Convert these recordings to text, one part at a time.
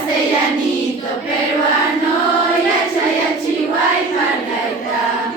castellanito peruano, yachayachi parlaita.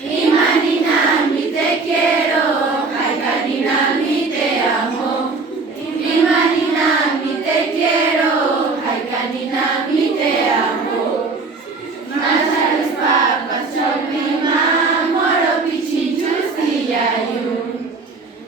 Imaninami te quiero, Haicaninami te amo. Imaninami te quiero, Haicaninami te amo. Macharos papas chopima, moro pichinchus tiyayun.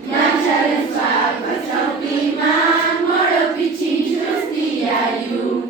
Macharos papas chopima, moro pichinchus tiyayun.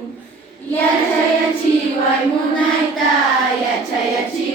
Yachayachi munaita, yachayachi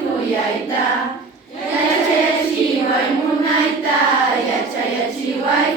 kuyaita. Yachayachi munaita, yachayachi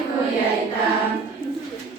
kuyaita.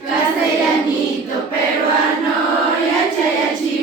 Castellanito peruano, yachayachi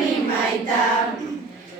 rimaita.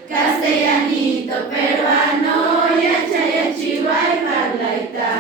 Castellanito peruano, yachayachi parlaita.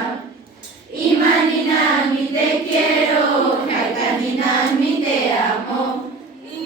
Imaninami te quiero, Haicaninami te amo.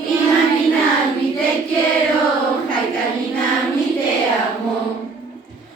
Imaninami te quiero, Haicaninami te amo.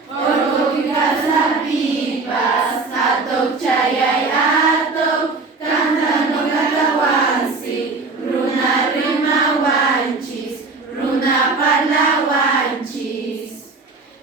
Orgo casa pipas, atok chayay atok, cantando catawansi, runa rima wanchis, runa parlawanchis.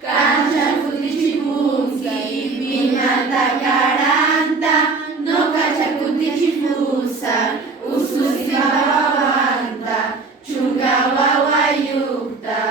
Cancha futichipunki, piñata caranta, no cacha futichipusa, ususi wawanta, chunga wawayukta.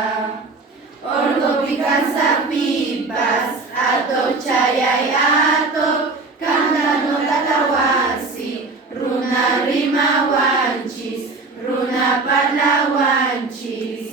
Orgo picansa pipas, atok chayay atok, cantando catawansi, runa rima wanchis, runa parlawanchis.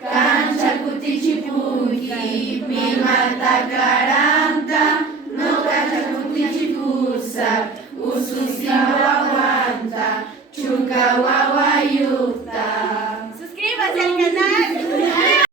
Cancha kutichipunki, mimata caranta, no cacha kutichipusa, ususi wawanta, chunka wawayukta. Suscríbase al canal.